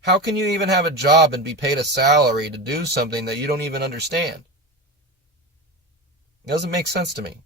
How can you even have a job and be paid a salary to do something that you don't even understand? It doesn't make sense to me.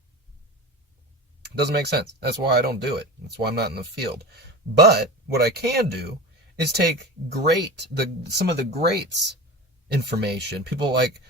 It doesn't make sense. That's why I don't do it. That's why I'm not in the field. But what I can do is take some of the greats information. People like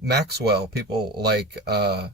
Maxwell. People like of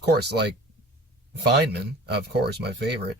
course, like Feynman. Of course, my favorite.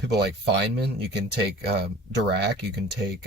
People like Feynman. You can take Dirac. You can take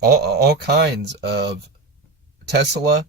all kinds of Tesla.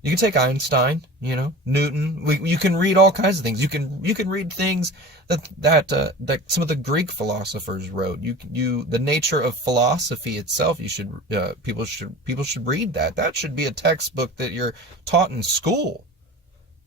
You can take Einstein, Newton. You can read all kinds of things. You can read things that some of the Greek philosophers wrote. The nature of philosophy itself. People should read that. That should be a textbook that you're taught in school.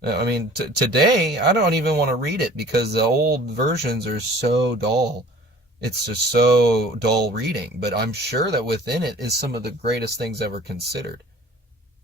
I mean, today I don't even want to read it because the old versions are so dull. It's just so dull reading. But I'm sure that within it is some of the greatest things ever considered.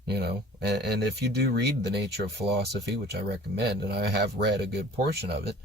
And if you do read The Nature of Philosophy, which I recommend, and I have read a good portion of it,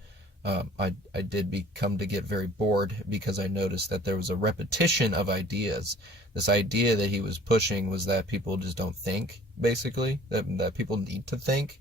I did come to get very bored because I noticed that there was a repetition of ideas. This idea that he was pushing was that people just don't think, basically, that people need to think,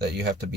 that you have to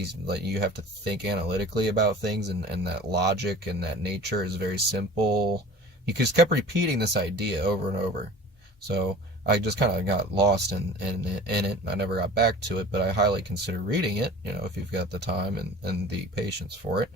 think analytically about things, and that logic and that nature is very simple. He just kept repeating this idea over and over. So I just kind of got lost in it. I never got back to it, but I highly consider reading it, if you've got the time and the patience for it.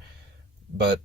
But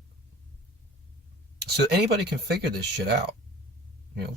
so anybody can figure this shit out.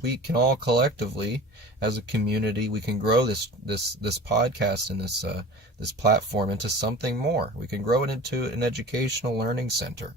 We can all collectively, as a community, we can grow this podcast and this platform into something more. We can grow it into an educational learning center,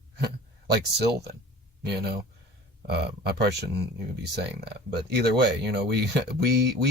like Sylvan, I probably shouldn't even be saying that, but either way, we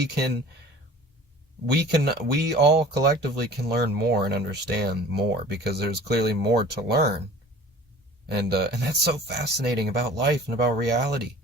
all collectively can learn more and understand more, because there's clearly more to learn, and that's so fascinating about life and about reality.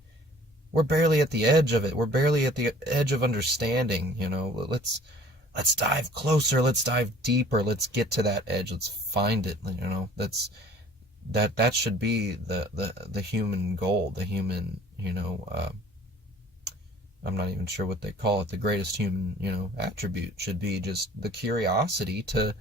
We're barely at the edge of it. We're barely at the edge of understanding. Let's dive closer. Let's dive deeper. Let's get to that edge. Let's find it. That should be the human goal, the human, I'm not even sure what they call it, the greatest human, attribute should be just the curiosity to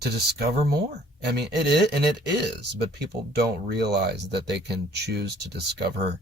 discover more. I mean, it is, but people don't realize that they can choose to discover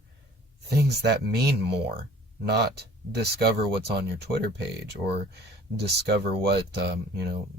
things that mean more, not discover what's on your Twitter page or discover what,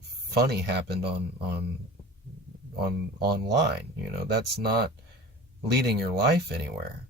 funny happened online. That's not leading your life anywhere.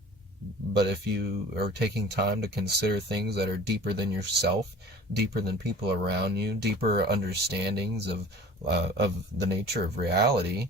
But if you are taking time to consider things that are deeper than yourself, deeper than people around you, deeper understandings of the nature of reality,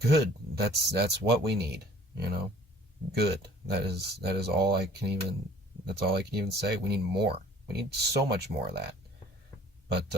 good. That's what we need. Good. That is all I can even say. We need more. We need so much more of that. But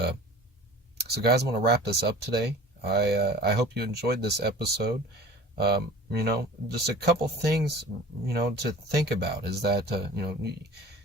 so guys, I want to wrap this up today. I hope you enjoyed this episode. Just a couple things, to think about is that,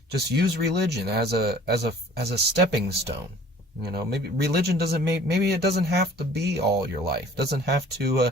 just use religion as a stepping stone. Maybe religion maybe it doesn't have to be all your life. It doesn't have to,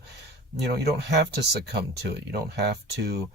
you don't have to succumb to it. You don't have to,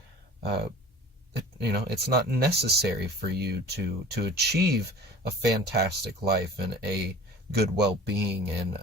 it's not necessary for you to achieve a fantastic life and a good well-being, and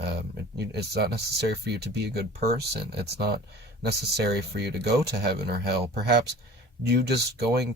it's not necessary for you to be a good person. It's not necessary for you to go to heaven or hell. Perhaps you just being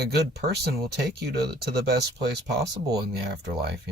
a good person will take you to the best place possible in the afterlife.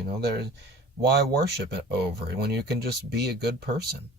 Why worship it over when you can just be a good person?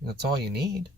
That's all you need.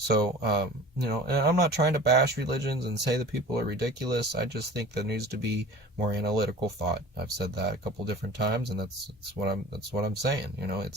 So, and I'm not trying to bash religions and say that people are ridiculous. I just think there needs to be more analytical thought. I've said that a couple different times, and that's what I'm saying. You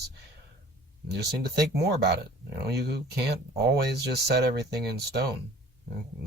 just need to think more about it. You can't always just set everything in stone.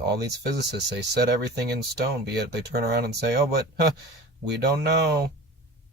All these physicists say set everything in stone, but yet they turn around and say, oh, but we don't know.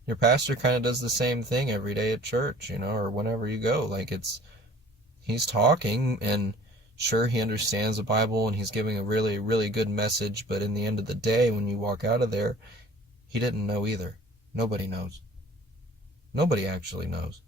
Your pastor kind of does the same thing every day at church, or whenever you go. He's talking, and sure, he understands the Bible, and he's giving a really, really good message, but in the end of the day, when you walk out of there, he didn't know either. Nobody knows. Nobody actually knows.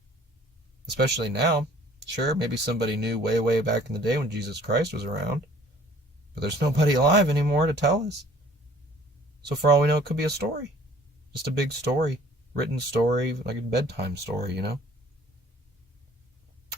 Especially now. Sure, maybe somebody knew way, way back in the day when Jesus Christ was around. But there's nobody alive anymore to tell us. So for all we know, it could be a story. Just a big story. Written story, like a bedtime story,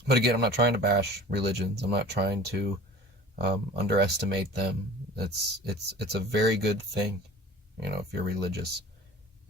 But again, I'm not trying to bash religions. I'm not trying to underestimate them. It's a very good thing, if you're religious.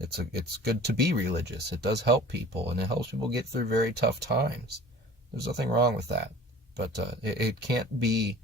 It's good to be religious. It does help people, and it helps people get through very tough times. There's nothing wrong with that. But it can't be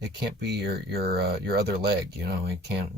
your other leg. It can't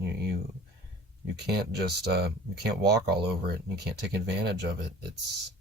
you can't just you can't walk all over it. You can't take advantage of it. It's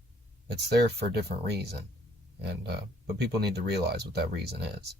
there for a different reason, and but people need to realize what that reason is,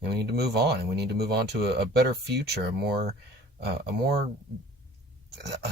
and we need to move on, and we need to move on to a better future, a more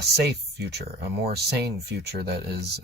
safe future, a more sane future that is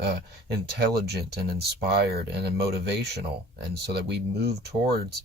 intelligent and inspired and motivational, and so that we move towards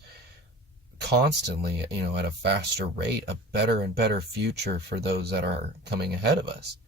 constantly, at a faster rate, a better and better future for those that are coming ahead of us.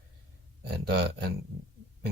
And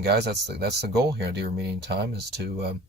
guys, that's the goal here at Deeper Meaning Time, is to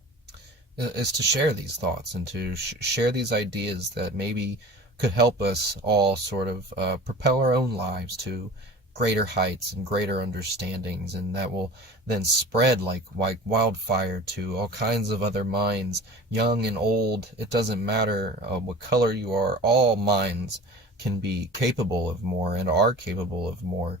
share these thoughts and to share these ideas that maybe could help us all sort of propel our own lives to greater heights and greater understandings, and that will then spread like wildfire to all kinds of other minds, young and old. It doesn't matter what color you are. All minds can be capable of more and are capable of more,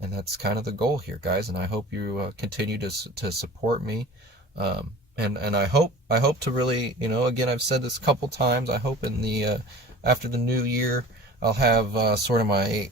and that's kind of the goal here, guys. And I hope you continue to support me, and I hope to really, again, I've said this a couple times. I hope in the after the new year, I'll have sort of my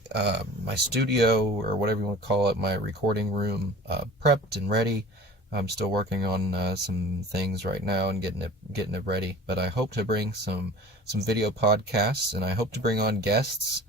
studio, or whatever you want to call it, my recording room prepped and ready. I'm still working on some things right now and getting it ready. But I hope to bring some video podcasts, and I hope to bring on guests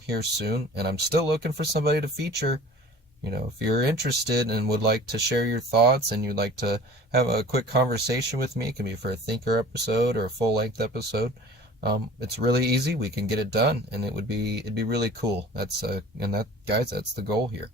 here soon. And I'm still looking for somebody to feature. If you're interested and would like to share your thoughts, and you'd like to have a quick conversation with me, it can be for a thinker episode or a full-length episode. It's really easy. We can get it done, and it'd be really cool. That's guys, that's the goal here.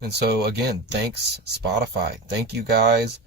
And so again, thanks Spotify. Thank you guys.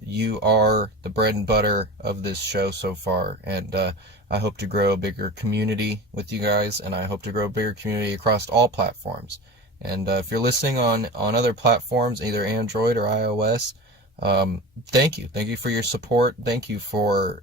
You are the bread and butter of this show so far, and I hope to grow a bigger community with you guys, and I hope to grow a bigger community across all platforms. And if you're listening on other platforms, either Android or iOS, thank you for your support. Thank you for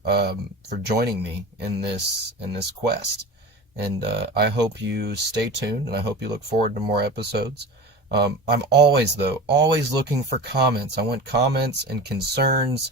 joining me in this quest, and I hope you stay tuned, and I hope you look forward to more episodes. I'm always looking for comments. I want comments and concerns.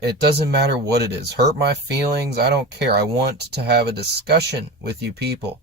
It doesn't matter what it is. Hurt my feelings, I don't care. I want to have a discussion with you people.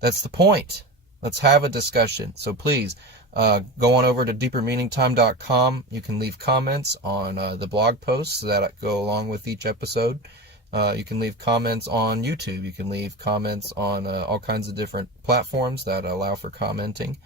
That's the point. Let's have a discussion. So please, go on over to deepermeaningtime.com. You can leave comments on the blog posts that go along with each episode. You can leave comments on YouTube. You can leave comments on all kinds of different platforms that allow for commenting.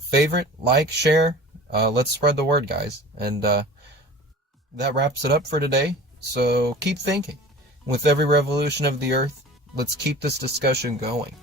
Favorite, like, share. Let's spread the word, guys. And that wraps it up for today. So keep thinking. With every revolution of the earth, let's keep this discussion going.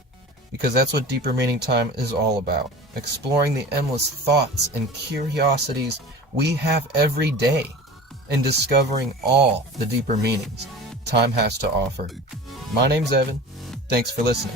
Because that's what Deeper Meaning Time is all about. Exploring the endless thoughts and curiosities we have every day, and discovering all the deeper meanings time has to offer. My name's Evan. Thanks for listening.